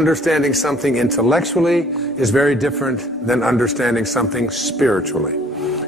understanding something intellectually is very different than understanding something spiritually.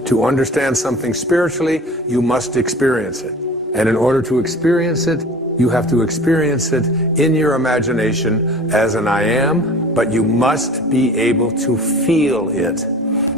To understand something spiritually, you must experience it. And in order to experience it, you have to experience it in your imagination as an I am, but you must be able to feel it.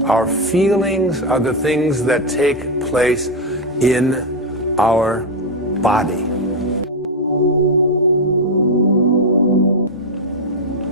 Our feelings are the things that take place in our body.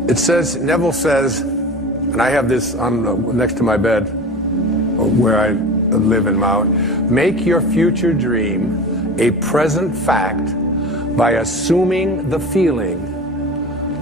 It says, Neville says, and I have this on next to my bed where I live in Maui, make your future dream a present fact by assuming the feeling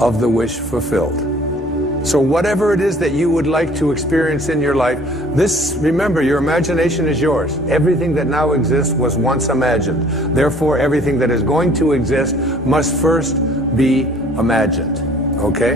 of the wish fulfilled. So whatever it is that you would like to experience in your life, remember, your imagination is yours. Everything that now exists was once imagined. Therefore, everything that is going to exist must first be imagined. Okay?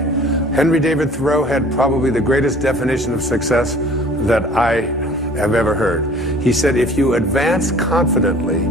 Henry David Thoreau had probably the greatest definition of success that I have ever heard. He said, if you advance confidently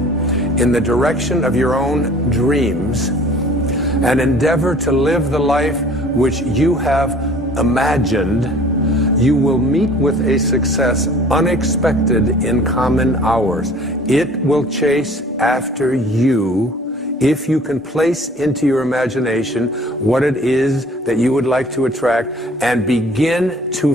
in the direction of your own dreams and endeavor to live the life which you have imagined, you will meet with a success unexpected in common hours. It will chase after you if you can place into your imagination what it is that you would like to attract and begin to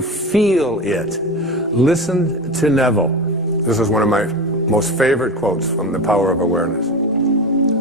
feel it. Listen to Neville. This is one of my most favorite quotes from The Power of Awareness.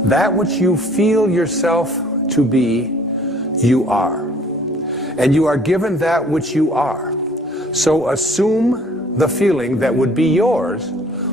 That which you feel yourself to be, you are. And you are given that which you are. So assume the feeling that would be yours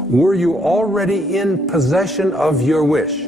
were you already in possession of your wish.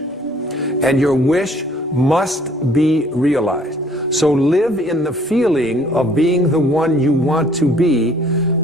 And your wish must be realized. So live in the feeling of being the one you want to be,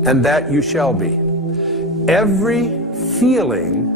and that you shall be. Every feeling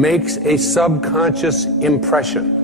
makes a subconscious impression.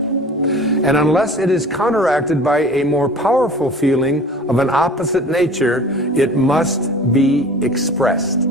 And unless it is counteracted by a more powerful feeling of an opposite nature, it must be expressed.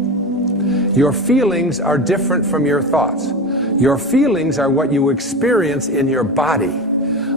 Your feelings are different from your thoughts. Your feelings are what you experience in your body.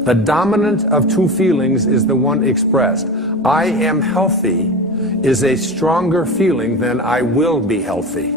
The dominant of two feelings is the one expressed. I am healthy is a stronger feeling than I will be healthy.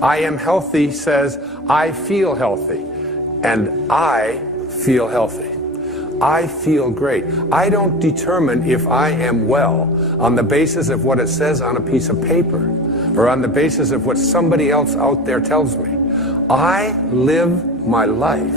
I am healthy says I feel healthy, and I feel healthy. I feel great. I don't determine if I am well on the basis of what it says on a piece of paper or on the basis of what somebody else out there tells me. I live my life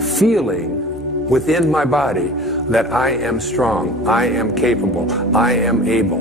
feeling within my body that I am strong, I am capable, I am able.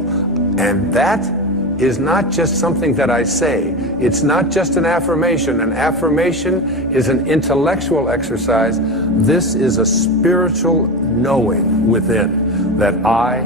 And that is not just something that I say. It's not just an affirmation. An affirmation is an intellectual exercise. This is a spiritual knowing within that I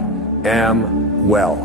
am well,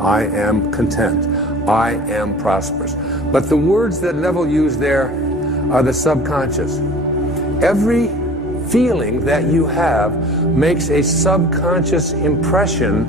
I am content, I am prosperous. But the words that Neville used there are the subconscious. Every feeling that you have makes a subconscious impression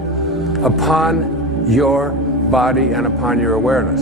upon your body and upon your awareness.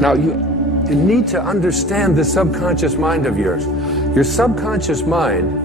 Now you need to understand the subconscious mind of yours. Your subconscious mind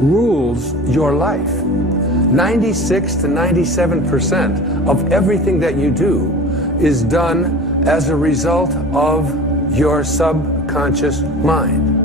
rules your life. 96 to 97% of everything that you do is done as a result of your subconscious mind.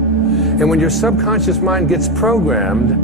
And when your subconscious mind gets programmed,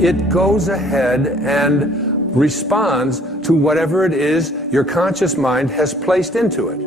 it goes ahead and responds to whatever it is your conscious mind has placed into it.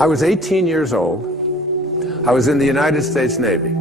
I was 18 years old. I was in the United States Navy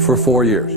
for 4 years.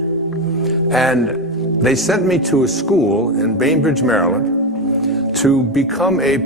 And they sent me to a school in Bainbridge, Maryland to become a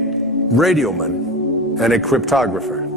radioman and a cryptographer.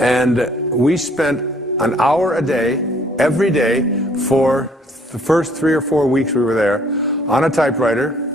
And we spent an hour a day, every day, for the first 3 or 4 weeks we were there, on a typewriter,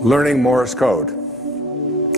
learning Morse code.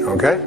Okay?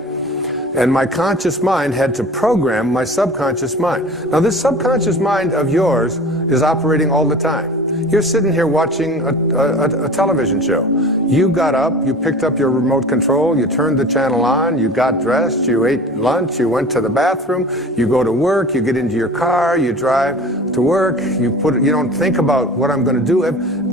And my conscious mind had to program my subconscious mind. Now this subconscious mind of yours is operating all the time. You're sitting here watching a television show. You got up, you picked up your remote control, you turned the channel on, you got dressed, you ate lunch, you went to the bathroom, you go to work, you get into your car, you drive to work, you don't think about what I'm going to do.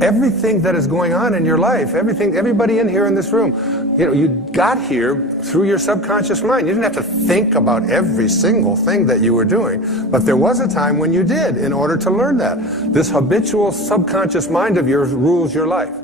everything that is going on in your life, everybody in here in this room, you got here through your subconscious mind. You didn't have to think about every single thing that you were doing, but there was a time when you did in order to learn that. This habitual subconscious mind of yours rules your life.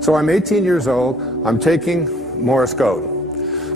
So I'm 18 years old, I'm taking Morse code.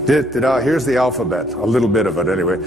Here's the alphabet, a little bit of it anyway.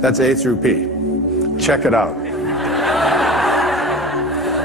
That's A through P. Check it out.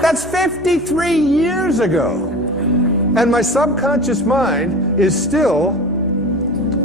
That's 53 years ago. And my subconscious mind is still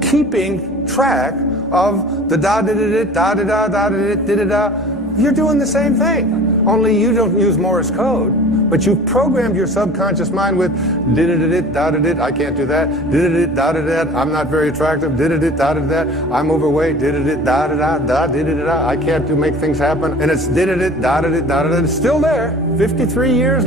keeping track of the da-da-da-da-da-da-da-da-da-da. You're doing the same thing, only you don't use Morse code, but you've programmed your subconscious mind with da-da-da-da-da-da-da, I can't do that, da-da-da-da-da-da, I'm not very attractive, da-da-da-da-da-da, I'm overweight, da-da-da-da-da-da-da-da, I can't make things happen, and it's da-da-da-da-da-da-da, it's still there, 53 years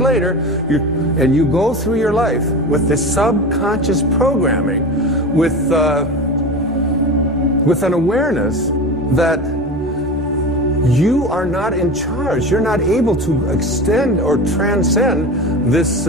later, and you go through your life with this subconscious programming, with an awareness that you are not in charge. You're not able to extend or transcend this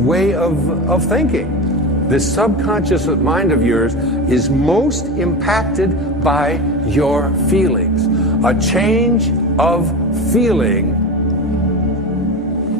way of thinking. This subconscious mind of yours is most impacted by your feelings. A change of feeling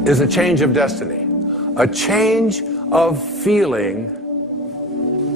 is a change of destiny. A change of feeling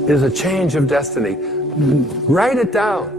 is a change of destiny. Write it down.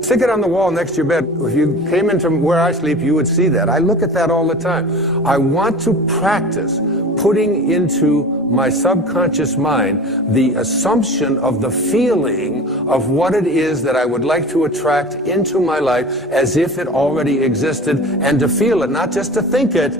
Stick it on the wall next to your bed. If you came into where I sleep, you would see that. I look at that all the time. I want to practice putting into my subconscious mind the assumption of the feeling of what it is that I would like to attract into my life as if it already existed, and to feel it, not just to think it,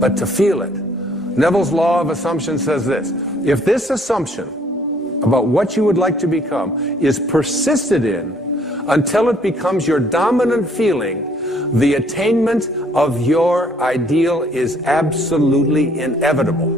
but to feel it. Neville's law of assumption says this: if this assumption about what you would like to become is persisted in until it becomes your dominant feeling, the attainment of your ideal is absolutely inevitable.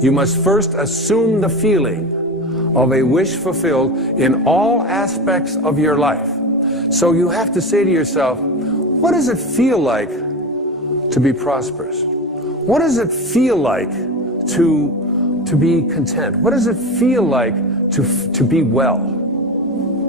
You must first assume the feeling of a wish fulfilled in all aspects of your life. So you have to say to yourself, what does it feel like to be prosperous? What does it feel like to be content? What does it feel like to be well?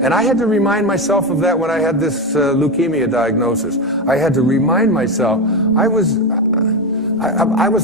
And I had to remind myself of that when I had this leukemia diagnosis. I had to remind myself, I was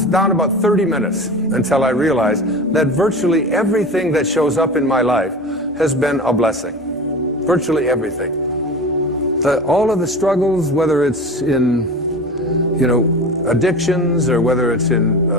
down about 30 minutes until I realized that virtually everything that shows up in my life has been a blessing. Virtually everything. All of the struggles, whether it's in, addictions, or whether it's in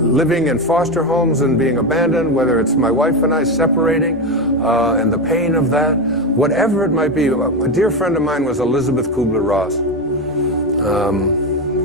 living in foster homes and being abandoned, whether it's my wife and I separating, and the pain of that, whatever it might be. A dear friend of mine was Elizabeth Kubler-Ross.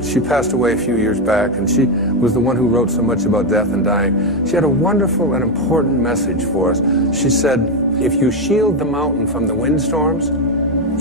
She passed away a few years back, and she was the one who wrote so much about death and dying. She had a wonderful and important message for us. She said, if you shield the mountain from the windstorms,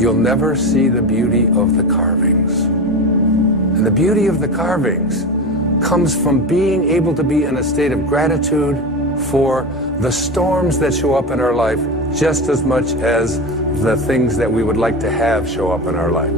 you'll never see the beauty of the carvings. And the beauty of the carvings comes from being able to be in a state of gratitude for the storms that show up in our life just as much as the things that we would like to have show up in our life.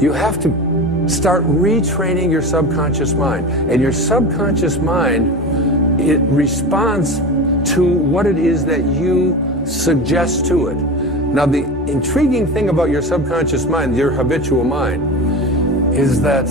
You have to start retraining your subconscious mind. And your subconscious mind, it responds to what it is that you suggest to it. Now, the intriguing thing about your subconscious mind, your habitual mind, is that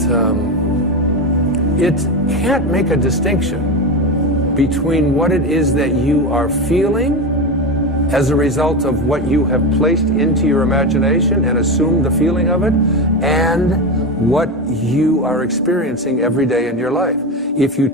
it can't make a distinction between what it is that you are feeling as a result of what you have placed into your imagination and assumed the feeling of it, and what you are experiencing every day in your life. If you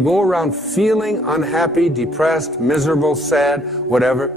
go around feeling unhappy, depressed, miserable, sad, whatever,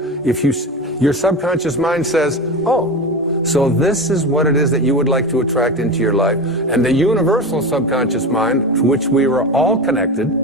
your subconscious mind says, oh, so this is what it is that you would like to attract into your life. And the universal subconscious mind, to which we were all connected,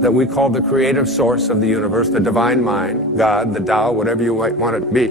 that we call the creative source of the universe, the divine mind, God, the Tao, whatever you might want it to be,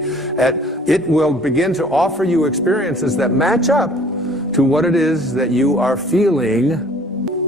it will begin to offer you experiences that match up to what it is that you are feeling.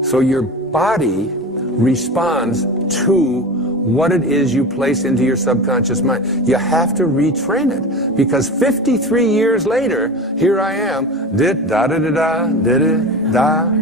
So your body responds to what it is you place into your subconscious mind. You have to retrain it, because 53 years later, here I am,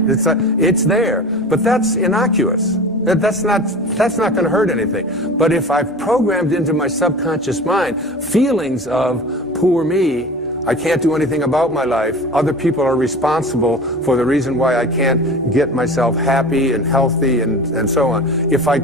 it's there. But that's innocuous. That's not going to hurt anything. But if I've programmed into my subconscious mind feelings of poor me, I can't do anything about my life, other people are responsible for the reason why I can't get myself happy and healthy and so on. If I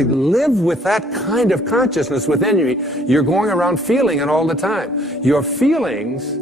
live with that kind of consciousness within me, you're going around feeling it all the time. Your feelings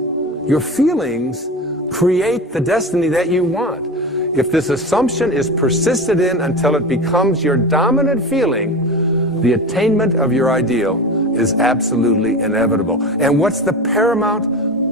create the destiny that you want. If this assumption is persisted in until it becomes your dominant feeling, the attainment of your ideal is absolutely inevitable. And what's the paramount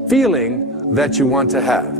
feeling that you want to have?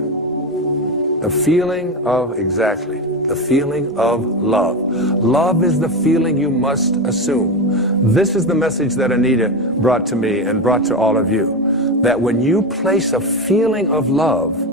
The feeling of, exactly, the feeling of love. Love is the feeling you must assume. This is the message that Anita brought to me and brought to all of you. That when you place a feeling of love,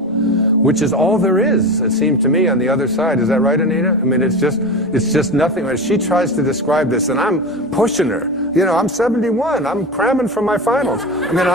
which is all there is, it seemed to me, on the other side. Is that right, Anita? I mean, it's just nothing. When she tries to describe this, and I'm pushing her. You know, I'm 71. I'm cramming for my finals. I mean,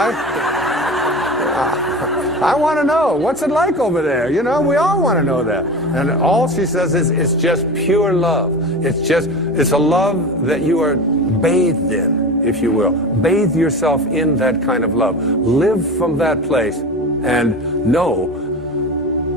I want to know, what's it like over there? You know, we all want to know that. And all she says is, it's just pure love. It's a love that you are bathed in, if you will. Bathe yourself in that kind of love. Live from that place and know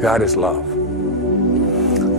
God is love.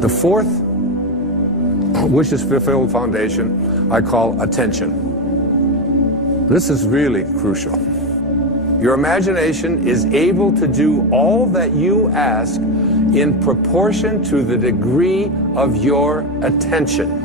The fourth wishes fulfilled foundation I call attention. This is really crucial. Your imagination is able to do all that you ask in proportion to the degree of your attention.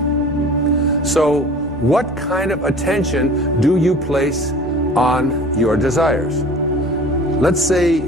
So, what kind of attention do you place on your desires? Let's say,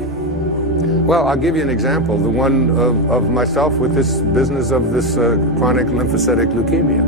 well, I'll give you an example, the one of myself with this business of this chronic lymphocytic leukemia.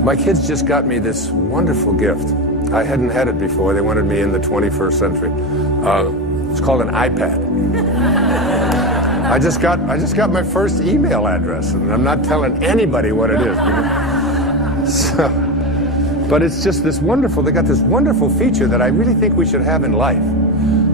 My kids just got me this wonderful gift. I hadn't had it before. They wanted me in the 21st century. It's called an iPad. I just got my first email address, and I'm not telling anybody what it is. But it's just this wonderful, they got this wonderful feature that I really think we should have in life.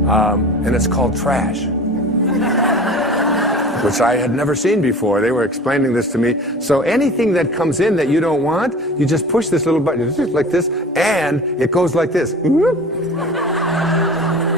And it's called trash, which I had never seen before. They were explaining this to me. So anything that comes in that you don't want, you just push this little button, it's just like this, and it goes like this.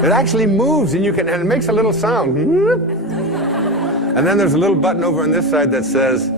It actually moves, and and it makes a little sound. And then there's a little button over on this side that says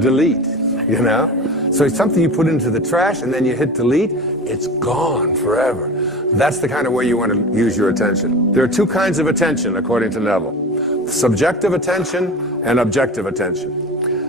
delete, you know? So it's something you put into the trash, and then you hit delete, it's gone forever. That's the kind of way you want to use your attention. There are two kinds of attention, according to Neville. Subjective attention and objective attention.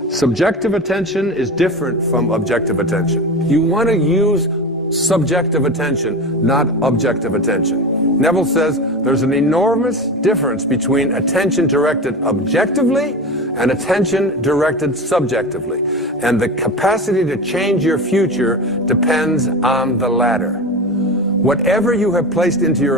Subjective attention is different from objective attention. You want to use subjective attention, not objective attention. Neville says there's an enormous difference between attention directed objectively and attention directed subjectively. And the capacity to change your future depends on the latter. Whatever you have placed into your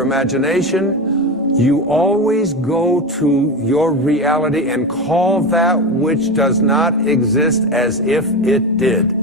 imagination, you always go to your reality and call that which does not exist as if it did.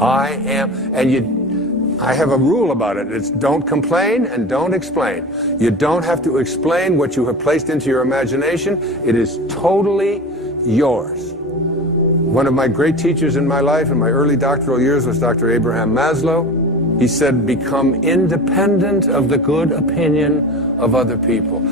I am, and I have a rule about it. It's don't complain and don't explain. You don't have to explain what you have placed into your imagination. It is totally yours. One of my great teachers in my life in my early doctoral years was Dr. Abraham Maslow. He said, become independent of the good opinion of other people.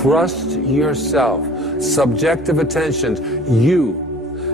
Trust yourself. Subjective attentions, you,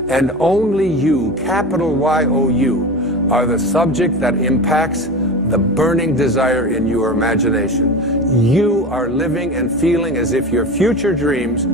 and only you, capital Y-O-U, are the subject that impacts the burning desire in your imagination. You are living and feeling as if your future dreams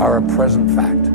are a present fact.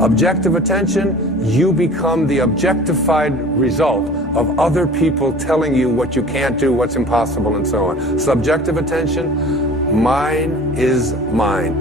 Objective attention, you become the objectified result of other people telling you what you can't do, what's impossible, and so on. Subjective attention, mine is mine.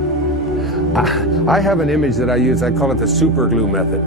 I have an image that I use, I call it the super glue method.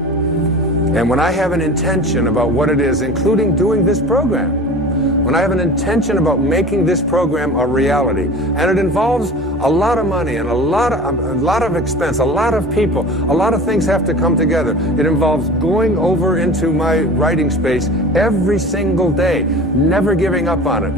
And when I have an intention about what it is, including doing this program, when I have an intention about making this program a reality, and it involves a lot of money and a lot of expense, a lot of people, a lot of things have to come together. It involves going over into my writing space every single day, never giving up on it.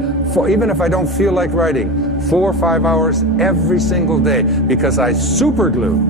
Even if I don't feel like writing, 4 or 5 hours every single day, because I superglue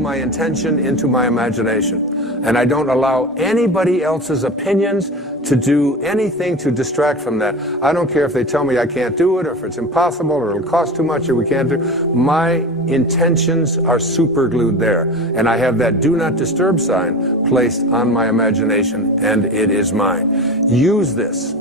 my intention into my imagination. And I don't allow anybody else's opinions to do anything to distract from that. I don't care if they tell me I can't do it, or if it's impossible, or it'll cost too much, or we can't do it. My intentions are superglued there. And I have that do not disturb sign placed on my imagination, and it is mine. Use this.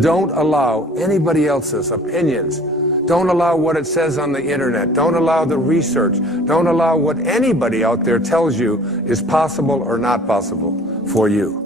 Don't allow anybody else's opinions. Don't allow what it says on the internet. Don't allow the research. Don't allow what anybody out there tells you is possible or not possible for you.